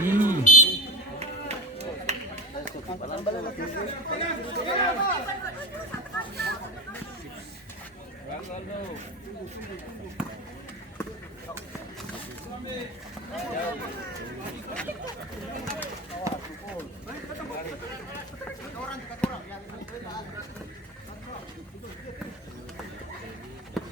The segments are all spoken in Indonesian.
Ih.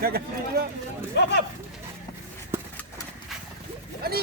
Gagal juga. Stop. Ani.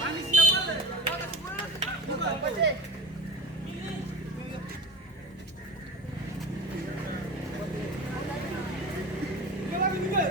Ani siapa le? Buka baca.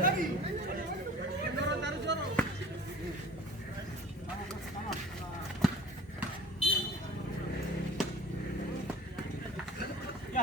Lagi. Dorong taruh jorong. Ya.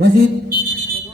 Wasit,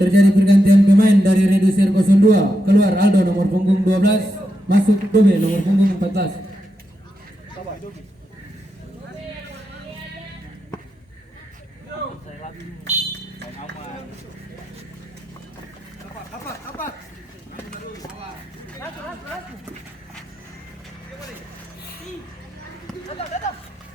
terjadi pergantian pemain dari Redusir 02. Keluar Aldo nomor punggung 12, masuk Dobe nomor punggung 14.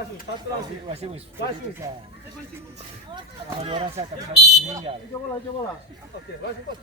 Satu lagi. Masih bisa. Kalau dua orang saya akan meninggal. Coba. Oke, lanjut.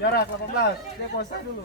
Jarak 18. Dia kuasa dulu.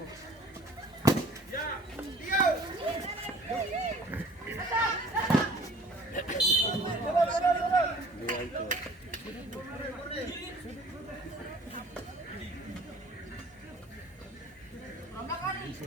Tuh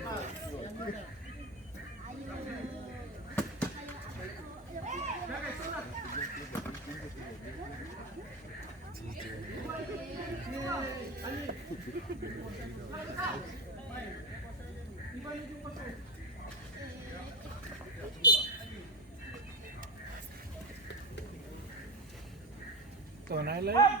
naik lagi.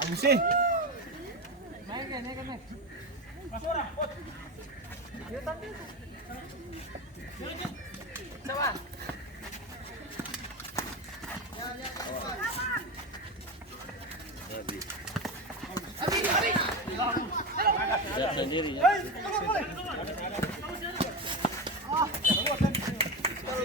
Habis sih.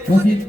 Wasit,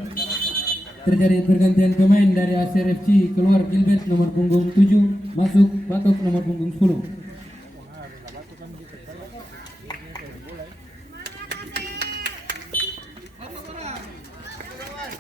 terjadi pergantian pemain dari ASR FC. Keluar Gilbert nomor punggung 7, masuk Batok nomor punggung 10.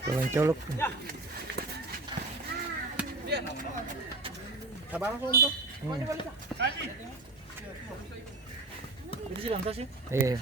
Tulang colok. Sabar langsung tuh. Ini sih bangsa sih. Iya.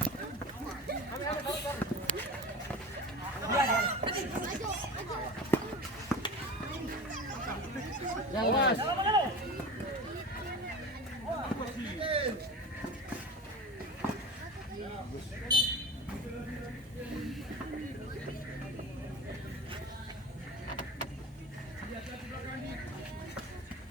Awas.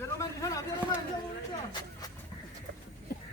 Biar Roman di sana, biar Roman.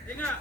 Ingat.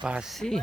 Pasti.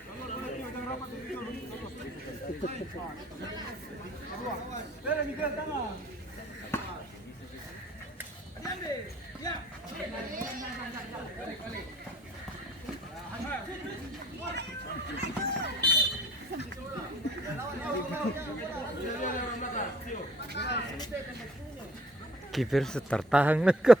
Kiper tertahan kok.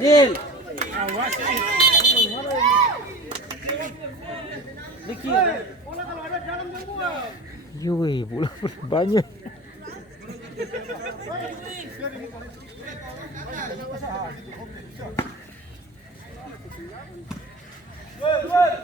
Nil. Awas Dikit. Bola kalau ada dalam yang buang. Yoi, bola banyak. Awas.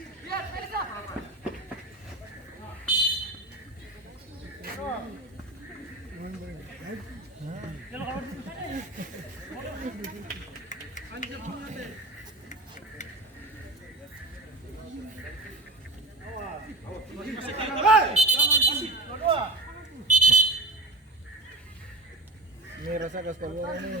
sakas keluar ini.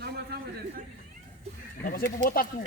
Sama-sama deh. Apa sih pebotak tuh?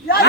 Biar.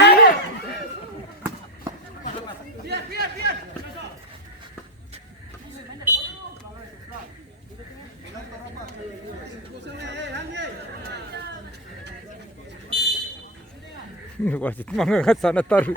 Wasit mangangkat sana taruh.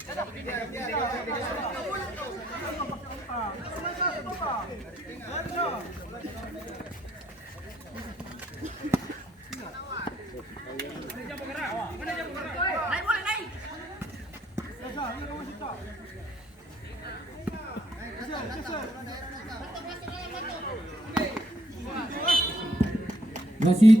Wasit,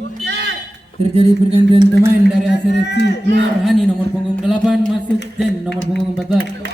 terjadi pergantian pemain dari ASER FC. Keluar Hani nomor punggung 8, masuk Den nomor punggung 14.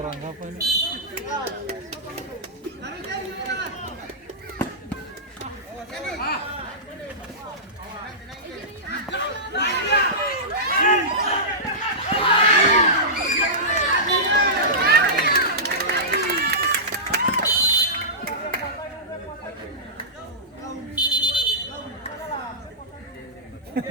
Orang apa ini?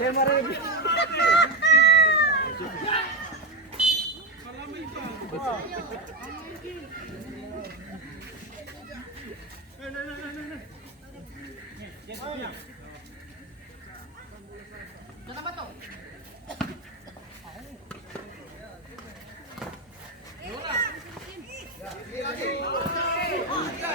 Saya marah lagi.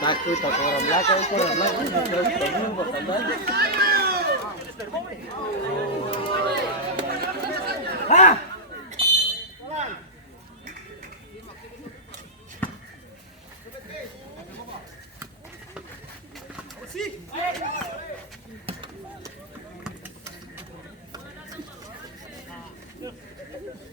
Takut orang belakang.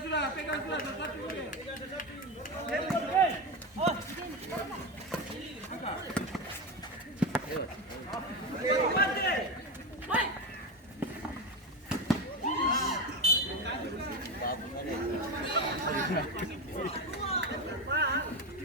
Sudah, pegang sudah, satu.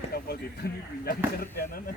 Kapal itu pinjam kerjaan anak.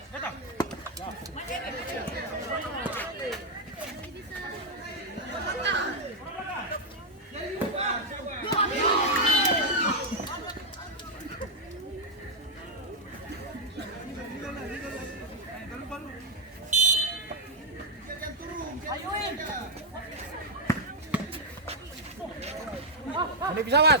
Ini pesawat.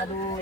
Aduh,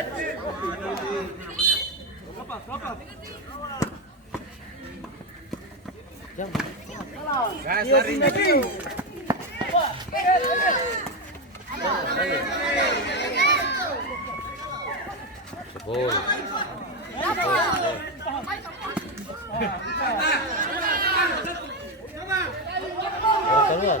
Keluar.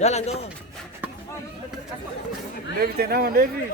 Jalan kau. Devi tenang, Devi.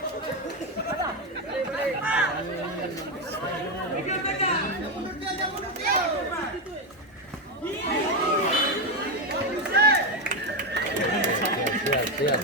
Siap.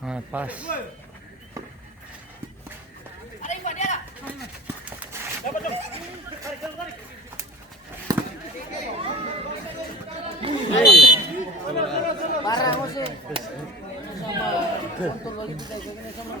Ah, pas. Parah Jose. Sama kontrol lagi kita kayak sama.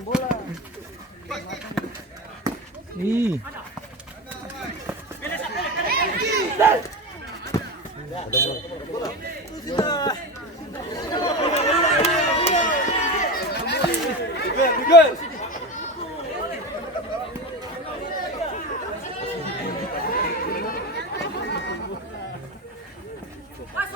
Bola. Ih. Good.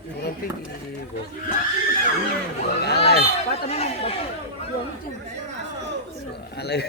Kurang tinggi gua. Alay.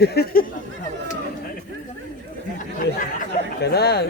Kadang.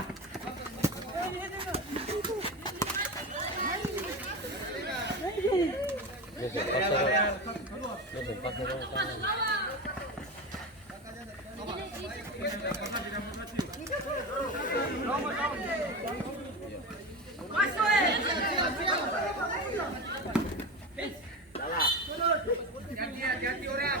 Hati-hati orang.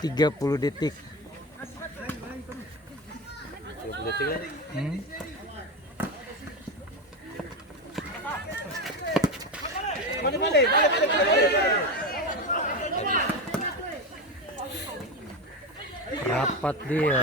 Tiga 30 detik. 30 detik kan? Rapat dia.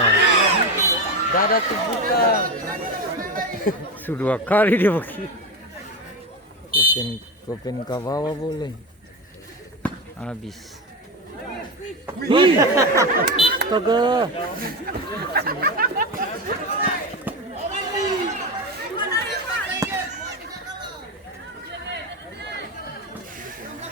Dada terbuka. Sudah 2 kali dia pakai. Kopen ke bawah boleh. Habis. Astaga.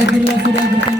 berakhirlah sudah bertanding.